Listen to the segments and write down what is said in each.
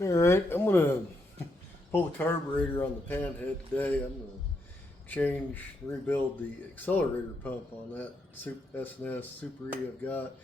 Alright, I'm gonna pull the carburetor on the Panhead today. I'm gonna rebuild the accelerator pump on that S&S Super E I've got.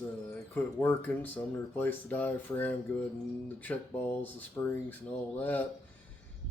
It quit working, so I'm gonna replace the diaphragm, go ahead and the check balls, the springs, and all that.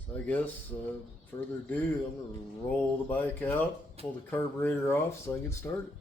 So I guess, further ado, I'm gonna roll the bike out, pull the carburetor off so I can get started.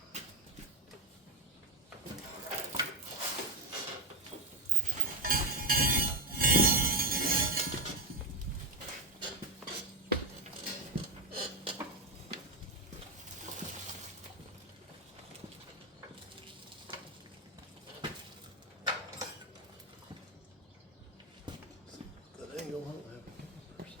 That angle, I don't have a camera person.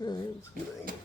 Alright, that's a good angle.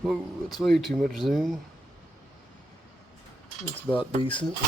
Whoa, that's way too much zoom. That's about decent.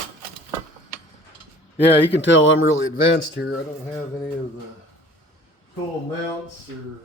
Yeah, you can tell I'm really advanced here. I don't have any of the cool mounts, or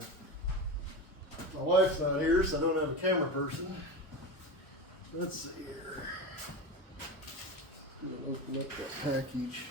my wife's not here, so I don't have a camera person. Let's see here. I'm gonna open up that package.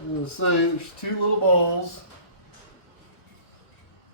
I'm going to say there's two little balls.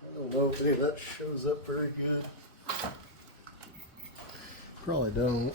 I don't know if any of that shows up very good. Probably don't.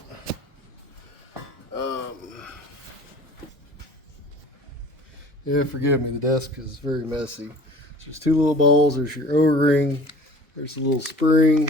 Yeah, forgive me, the desk is very messy. It's just two little balls. There's your O-ring. There's a little spring.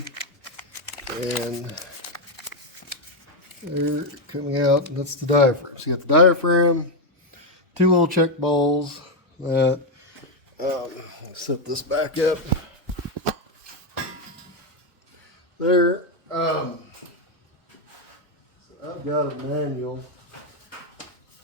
And they're coming out. And that's the diaphragm. So you got the diaphragm. Two little check balls that set this back up there. So I've got a manual.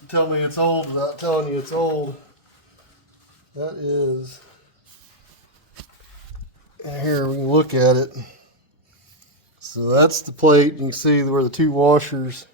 Tell me it's old without telling you it's old. That is, and here we can look at it. So that's the plate. You can see where the two washers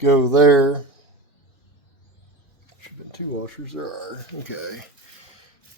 go there. Two washers there are. Okay.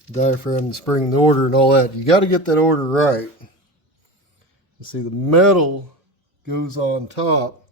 Diaphragm, the spring, the order, and all that. You got to get that order right. You see, the metal goes on top.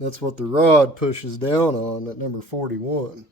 That's what the rod pushes down on, that number 41.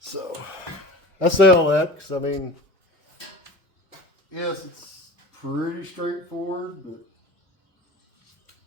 So, I say all that because, I mean, yes, it's pretty straightforward,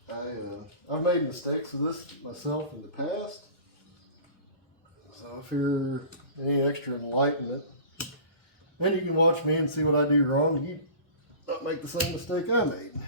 but I've made mistakes with this myself in the past. So if you're any extra enlightenment, then you can watch me and see what I do wrong, and you not make the same mistake I made.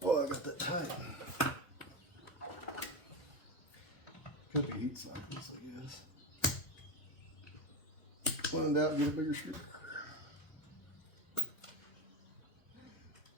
Boy, I got that tight. Could be heat cycles, I guess. When in doubt, get a bigger screwdriver.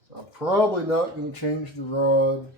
So I'm probably not going to change the rod.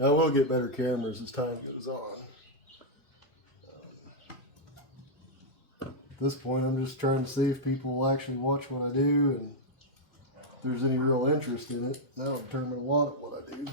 I will get better cameras as time goes on. At this point, I'm just trying to see if people will actually watch what I do, and if there's any real interest in it. That'll determine a lot of what I do.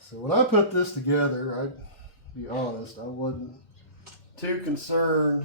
So when I put this together, I'd be honest, I wasn't too concerned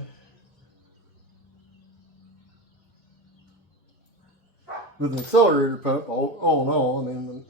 with an accelerator pump. All in all, I mean, the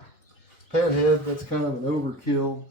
Panhead, that's kind of an overkill.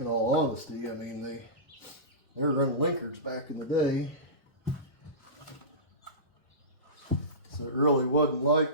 In all honesty, I mean, they were running Linkards back in the day, so it really wasn't like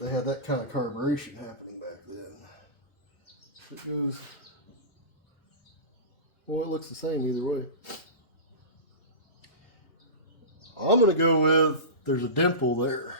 they had that kind of carburation happening back then. So it goes Well, it looks the same either way. I'm going to go with there's a dimple there.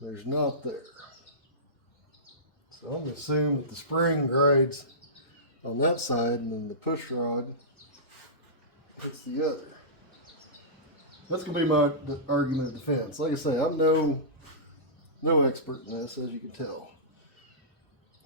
There's not there. So I'm going to assume that the spring rides on that side and then the push rod hits the other. That's going to be my argument of defense. Like I say, I'm no expert in this, as you can tell.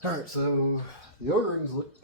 Alright, so the O-rings look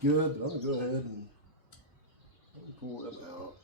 good, but I'm going to go ahead and pull them out.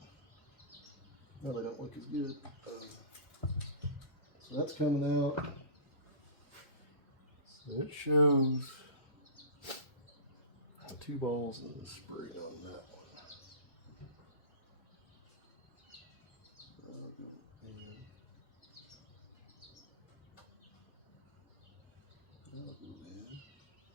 No, they don't look as good. So that's coming out. So it shows 2 balls in the spring on that one.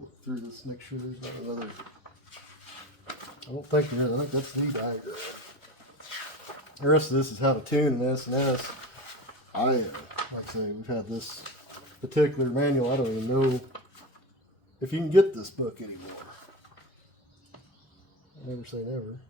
Look through this, make sure there's not another. I don't think there is. I think that's the diagram. The rest of this is how to tune an S&S. Like I say, we've had this particular manual. I don't even know if you can get this book anymore. I never say never.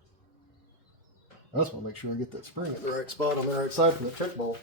I just want to make sure I get that spring in the right spot on the right side for the check ball.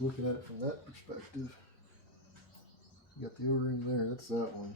Looking at it from that perspective, you got the O-ring there. That's that one.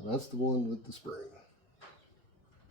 And that's the one with the spring.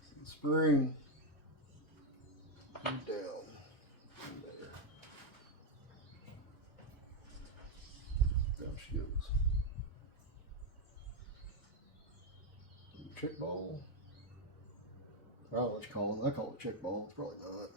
So the spring down there. Down she goes. Check ball. I don't know what you call it. I call it a check ball. It's probably not.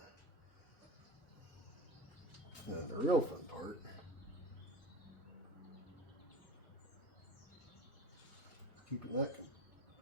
Yeah, the real fun part.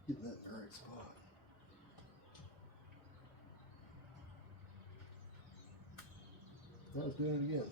Getting that in the right spot. I was doing it again.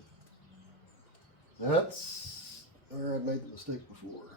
That's where I made the mistake before.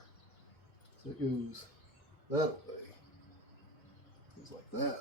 So it goes that way. Goes like that.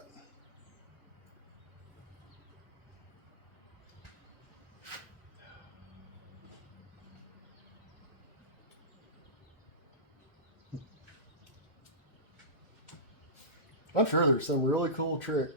I'm sure there's some really cool trick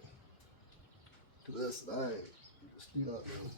to this that I just do not know.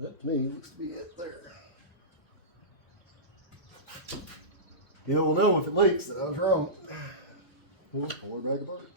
That to me looks to be it there. You'll know if it leaks that I was wrong. We'll pull her back apart.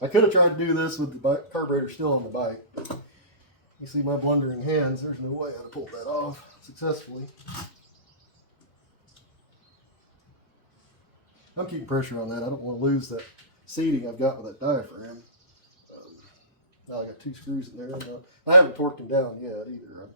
I could have tried to do this with the carburetor still on the bike, but you see my blundering hands, there's no way I'd have pulled that off successfully. I'm keeping pressure on that. I don't want to lose that seating I've got with that diaphragm. Now I got 2 screws in there. I haven't torqued them down yet either. I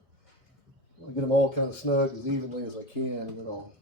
want to get them all kind of snug as evenly as I can, and then I'll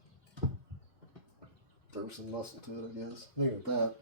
throw some muscle to it, I guess. And even with that,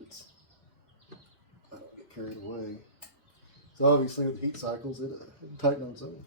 I don't get carried away. So obviously with the heat cycles, it'll tighten on its own.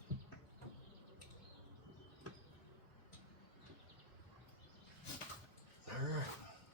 Alright,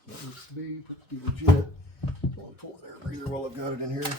that looks to be pretty legit. I want to pull an air breather while I've got it in here.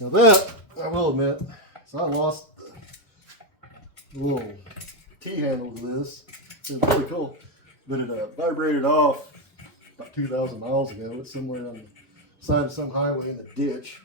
Now that, I will admit, so I lost the little T-handle to this. It was really cool, but it vibrated off about 2,000 miles ago. It's somewhere on the side of some highway in a ditch.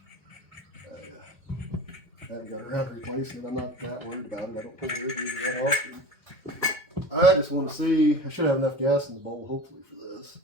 I haven't got around to replacing it. I'm not that worried about it. I don't pull the air breather that often. I just want to see, I should have enough gas in the bowl, hopefully, for this.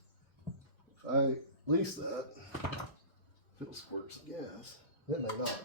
If I lease that, if it'll squirt some gas. It may not.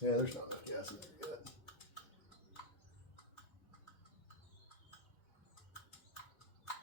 Yeah, there's not enough gas in there yet.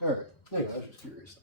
Alright, anyway, I was just curious.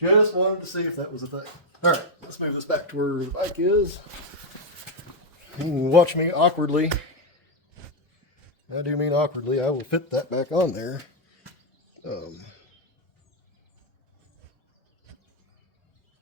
Just wanted to see if that was a thing. Alright, let's move this back to where the bike is. You can watch me awkwardly. I do mean awkwardly. I will fit that back on there.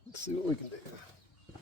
Let's see what we can do. I'm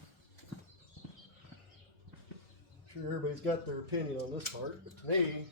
sure everybody's got their opinion on this part, but to me,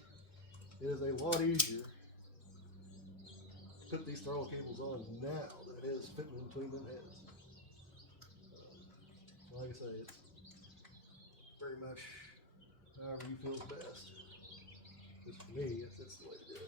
it is a lot easier to put these throttle cables on now than it is fitting between them heads. Like I say, it's very much however you feel is best. Just for me, it's the way to do it.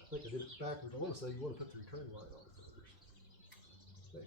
I think I did it backwards. I want to say you want to put the return light on first. Maybe.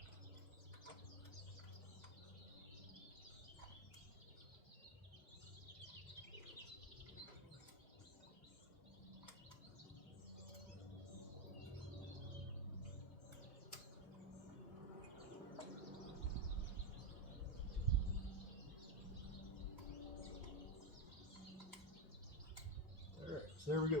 Alright, so there we go.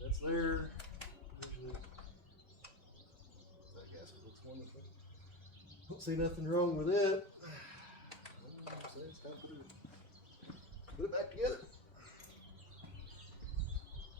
That's there. Usually, that gasket looks wonderful. Don't see nothing wrong with it. So it's time to put it back together.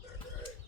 Alright.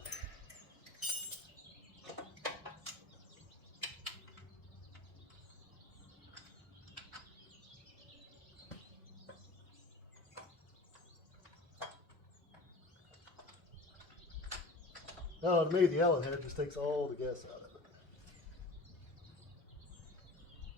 Now to me, the Allen head just takes all the gas out of it.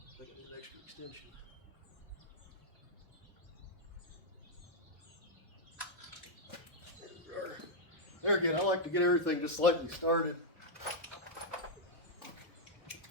I think I need an extra extension. There again, I like to get everything just slightly started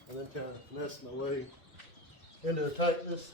and then kind of finesse my way into the tightness.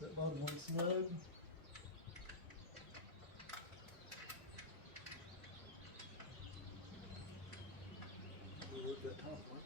That bottom one snug. Look that top one.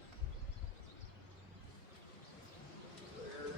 There.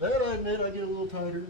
That I admit I get a little tighter.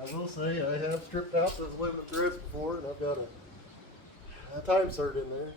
I will say I have stripped out those aluminum threads before, and I've got a time cert in there.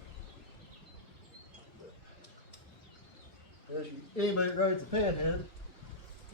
As anybody that rides a Panhead,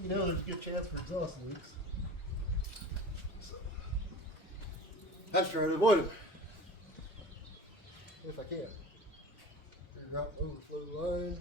you know there's a good chance for exhaust leaks. So I just try to avoid them if I can. Drop the overflow line.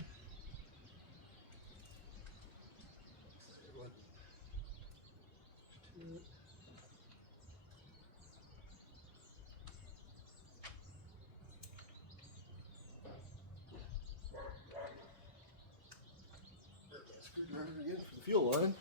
Screwdriver again for the fuel line.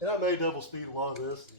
And I may double speed a lot of this.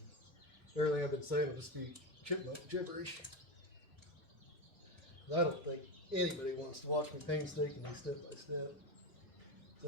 Everything I've been saying will just be chipmunk gibberish. I don't think anybody wants to watch me painstakingly step by step.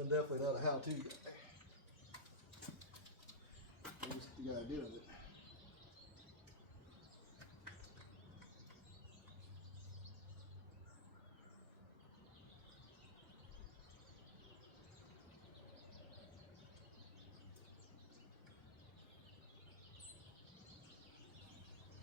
I'm definitely not a how-to guy. I'm just the guy doing it.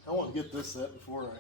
I want to get this set before I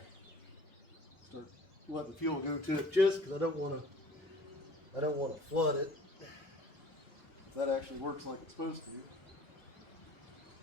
start letting the fuel go to it, just because I don't want to flood it. If that actually works like it's supposed to.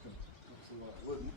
Don't see why it wouldn't.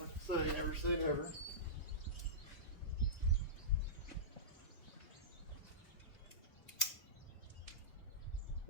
Like I say, never say never.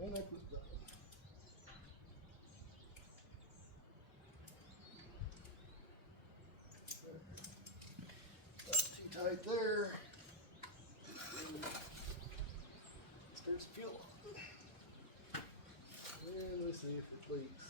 And that was done. Not too tight there. Starts fuel. And let's see if it leaks.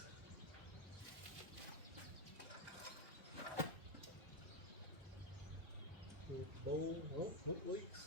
Bowl. Oh, it leaks.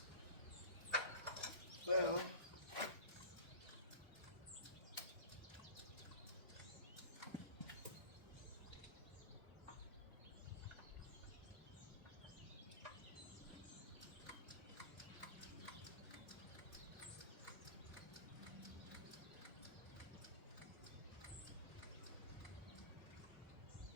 Now,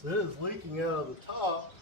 so it is leaking out of the top.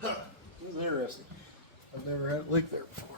Huh, this is interesting. I've never had it leak there before.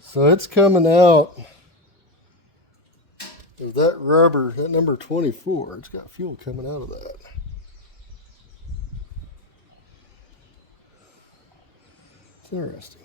So it's coming out of that rubber, that number 24. It's got fuel coming out of that. It's interesting.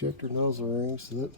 Injector nozzle rings, so that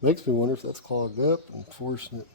makes me wonder if that's clogged up and forcing it.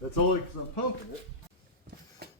That's only because I'm pumping it.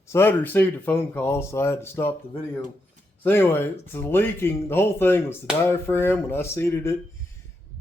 So I'd received a phone call, so I had to stop the video. So anyway, it's leaking. The whole thing was the diaphragm. When I seated it,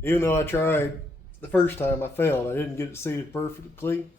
even though I tried the first time, I failed. I didn't get it seated perfectly.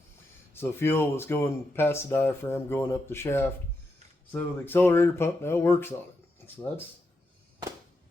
So fuel was going past the diaphragm, going up the shaft. So the accelerator pump now works on it. So that's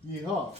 yeehaw.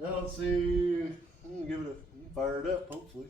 Now let's see. I'm gonna give it a fire it up, hopefully.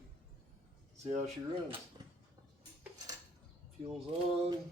See how she runs. Fuel's on.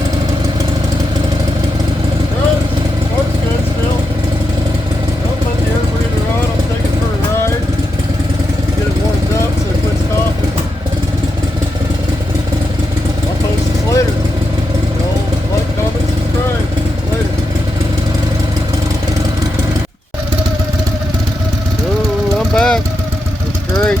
Back. That's great.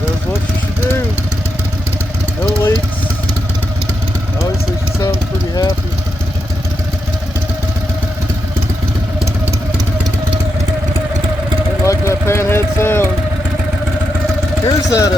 That's what you should do. No leaks. Obviously she sounds pretty happy. Didn't like that Panhead sound. Here's that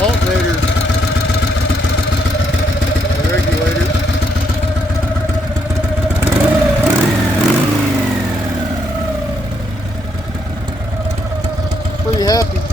alternator regulator. Pretty happy.